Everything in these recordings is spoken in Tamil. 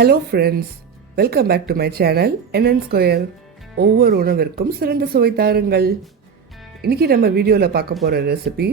Hello friends, welcome back to my channel NN square. ஒவ்வொரு உணவிற்கும் சிறந்த சுவை தாருங்கள். இன்றைக்கி நம்ம வீடியோவில் பார்க்க போகிற ரெசிபி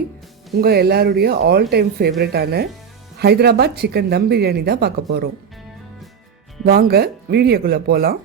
உங்கள் எல்லாருடைய ஆல் டைம் ஃபேவரட்டான ஹைதராபாத் சிக்கன் தம் பிரியாணி தான் பார்க்க போகிறோம். வாங்க வீடியோக்குள்ளே போகலாம்.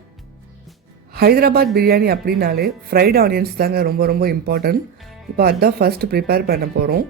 ஹைதராபாத் பிரியாணி அப்படின்னாலே ஃப்ரைட் ஆனியன்ஸ் தாங்க ரொம்ப ரொம்ப இம்பார்ட்டன்ட். இப்போ அதுதான் ஃபர்ஸ்ட் ப்ரிப்பேர் பண்ண போகிறோம்.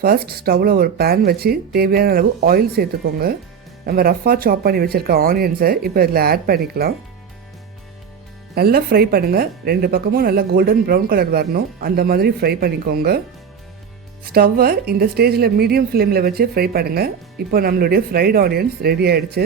ஃபர்ஸ்ட் ஸ்டவ்வில் ஒரு பேன் வச்சு தேவையான அளவு ஆயில் சேர்த்துக்கோங்க. நம்ம ரஃபாக சாப் பண்ணி வச்சுருக்க ஆனியன்ஸை இப்போ இதில் ஆட் பண்ணிக்கலாம். நல்லா ஃப்ரை பண்ணுங்கள். ரெண்டு பக்கமும் நல்லா கோல்டன் ப்ரௌன் கலர் வரணும், அந்த மாதிரி ஃப்ரை பண்ணிக்கோங்க. ஸ்டவ்வை இந்த ஸ்டேஜில் மீடியம் ஃப்ளேமில் வச்சு ஃப்ரை பண்ணுங்கள். இப்போ நம்மளுடைய ஃப்ரைட் ஆனியன்ஸ் ரெடி ஆகிடுச்சு.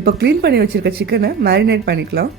இப்போ க்ளீன் பண்ணி வச்சுருக்க சிக்கனை மேரினேட் பண்ணிக்கலாம்.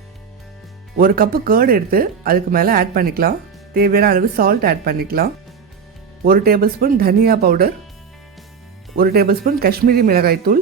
ஒரு கப்பு கர்டு எடுத்து அதுக்கு மேலே ஆட் பண்ணிக்கலாம். தேவையான அளவு சால்ட் ஆட் பண்ணிக்கலாம். 1 டேபிள் ஸ்பூன் தனியா பவுடர், 1 டேபிள் ஸ்பூன் காஷ்மீரி மிளகாய் தூள்,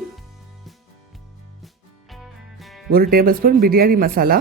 1 table spoon biryani masala,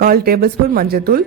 1/4 table spoon மஞ்சத்தூள்,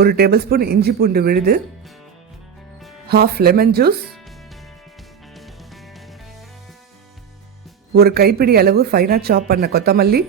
1 டேபிள் ஸ்பூன் இஞ்சி பூண்டு விழுது, 1/2 லெமன் ஜூஸ், 1 கைப்பிடி அளவு ஃபைனாக சாப் பண்ண கொத்தமல்லி,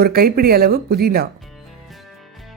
1 கைப்பிடி அளவு புதினா.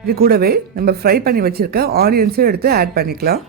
இது கூடவே நம்ம ஃப்ரை பண்ணி வச்சுருக்க ஆனியன்ஸும் எடுத்து ஆட் பண்ணிக்கலாம்.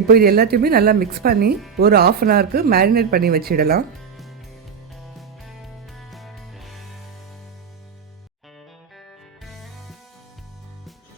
இப்போ இது எல்லாத்தையுமே நல்லா மிக்ஸ் பண்ணி ஒரு 1/2 அன் ஹவருக்கு மேரினேட் பண்ணி வச்சிடலாம்.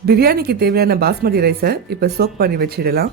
பிரியாணிக்கு தேவையான பாஸ்மதி ரைஸை இப்போ சோக் பண்ணி வச்சிடலாம்.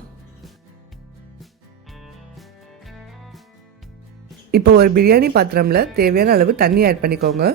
இப்போ ஒரு பிரியாணி பாத்திரம்ல தேவையான அளவு தண்ணி ஆட் பண்ணிக்கோங்க.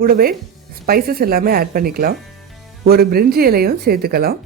கூடவே ஸ்பைசஸ் எல்லாமே ஆட் பண்ணிக்கலாம். ஒரு பிரிஞ்சி இலையும் சேர்த்துக்கலாம்.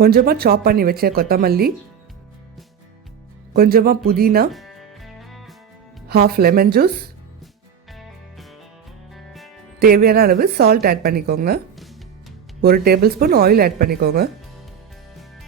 கொஞ்சமாக சாப் பண்ணி வச்ச கொத்தமல்லி, கொஞ்சமாக புதினா, 1/2 லெமன் ஜூஸ், தேவையான அளவு சால்ட் ஆட் பண்ணிக்கோங்க. 1 டேபிள் ஸ்பூன் ஆயில் ஆட் பண்ணிக்கோங்க.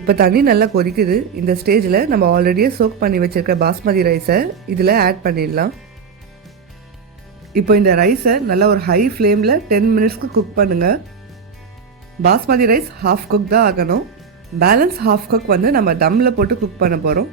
இப்போ தண்ணி நல்லா கொதிக்குது. இந்த ஸ்டேஜில் நம்ம ஆல்ரெடியே சோக் பண்ணி வச்சுருக்க பாஸ்மதி ரைஸை இதில் ஆட் பண்ணிடலாம். இப்போ இந்த ரைஸை நல்லா ஒரு ஹை ஃப்ளேமில் 10 மினிட்ஸ்க்கு குக் பண்ணுங்கள். பாஸ்மதி ரைஸ் 1/2 குக் தான் ஆகணும். பேலன்ஸ் 1/2 குக் வந்து நம்ம தம்மில் போட்டு குக் பண்ண போகிறோம்.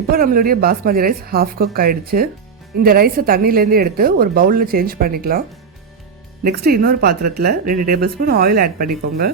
இப்போ நம்மளுடைய பாஸ்மதி ரைஸ் 1/2 குக் ஆகிடுச்சு. இந்த ரைஸை தண்ணியிலேருந்து எடுத்து ஒரு பவுலில் சேஞ்ச் பண்ணிக்கலாம். நெக்ஸ்ட்டு இன்னொரு பாத்திரத்தில் 2 டேபிள் ஸ்பூன் ஆயில் ஆட் பண்ணிக்கோங்க.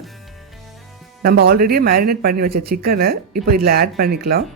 நம்ம ஆல்ரெடியே மேரினேட் பண்ணி வச்ச சிக்கனை இப்போ இதில் ஆட் பண்ணிக்கலாம்.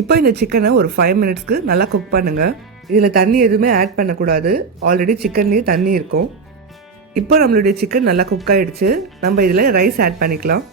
இப்போ இந்த சிக்கனை ஒரு 5 மினிட்ஸ்க்கு நல்லா குக் பண்ணுங்கள். இதில் தண்ணி எதுவுமே ஆட் பண்ணக்கூடாது, ஆல்ரெடி சிக்கன்லேயே தண்ணி இருக்கும். இப்போ நம்மளுடைய சிக்கன் நல்லா குக் ஆகிடுச்சு. நம்ம இதில் ரைஸ் ஆட் பண்ணிக்கலாம்.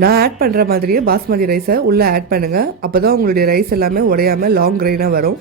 நான் ஆட் பண்ணுற மாதிரியே பாஸ்மதி ரைஸை உள்ளே ஆட் பண்ணுங்கள். அப்போ தான் உங்களுடைய ரைஸ் எல்லாமே உடையாமல் லாங் கிரெயினாக வரும்.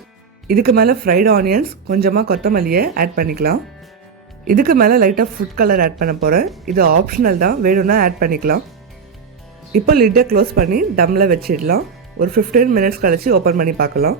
இதுக்கு மேலே ஃப்ரைட் ஆனியன்ஸ், கொஞ்சமாக கொத்தமல்லியை ஆட் பண்ணிக்கலாம். இதுக்கு மேலே லைட்டாக ஃபுட் கலர் ஆட் பண்ண போகிறேன். இது ஆப்ஷனல் தான், வேணும்னா ஆட் பண்ணிக்கலாம். இப்போ லிட்டை க்ளோஸ் பண்ணி தம்மில் வச்சிடலாம். ஒரு 15 மினிட்ஸ் கழிச்சு ஓப்பன் பண்ணி பார்க்கலாம்.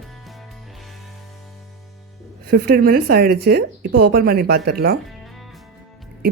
15 மினிட்ஸ் ஆகிடுச்சு. இப்போ ஓப்பன் பண்ணி பார்த்துடலாம்.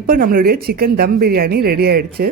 இப்போ நம்மளுடைய சிக்கன் தம் பிரியாணி ரெடி ஆகிடுச்சு.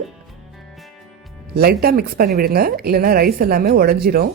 லைட்டாக மிக்ஸ் பண்ணி விடுங்க, இல்லைனா ரைஸ் எல்லாமே உடஞ்சிரும்.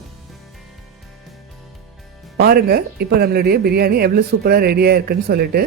பாருங்கள், இப்போ நம்மளுடைய பிரியாணி எவ்வளோ சூப்பராக ரெடியாக இருக்குன்னு சொல்லிட்டு.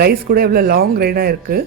ரைஸ் கூட எவ்வளோ லாங் கிரெயினாக இருக்குது.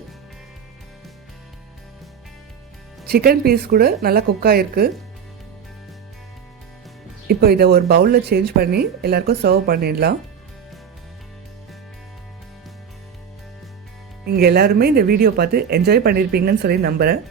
சிக்கன் பீஸ் கூட நல்லா குக் ஆகிருக்கு. இப்போ இதை ஒரு பவுலில் சேஞ்ச் பண்ணி எல்லாருக்கும் சர்வ் பண்ணிடலாம். நீங்கள் எல்லாருமே இந்த வீடியோ பார்த்து என்ஜாய் பண்ணியிருப்பீங்கன்னு சொல்லி நம்புகிறேன்.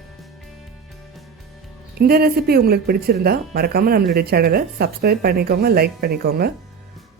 இந்த ரெசிபி உங்களுக்கு பிடிச்சிருந்தா மறக்காமல் நம்மளுடைய சேனலை சப்ஸ்கிரைப் பண்ணிக்கோங்க, லைக் பண்ணிக்கோங்க.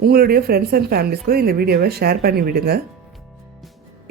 உங்களுடைய ஃப்ரெண்ட்ஸ் அண்ட் ஃபேமிலிஸ்க்கும் இந்த வீடியோவை ஷேர் பண்ணி விடுங்க.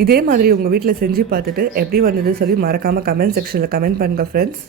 இதே மாதிரி உங்கள் வீட்டில் செஞ்சு பார்த்துட்டு எப்படி வந்தது சொல்லி மறக்காமல் கமெண்ட் செக்ஷனில் கமெண்ட் பண்ணுங்கள் ஃப்ரெண்ட்ஸ்.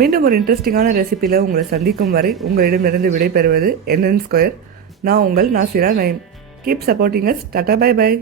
மீண்டும் ஒரு இன்ட்ரெஸ்டிங்கான ரெசிபியில் உங்களை சந்திக்கும் வரை உங்களிடமிருந்து விடைபெறுவது NN ஸ்கொயர். நான் உங்கள் Nasira Naim. Keep supporting us. Tata, bye by.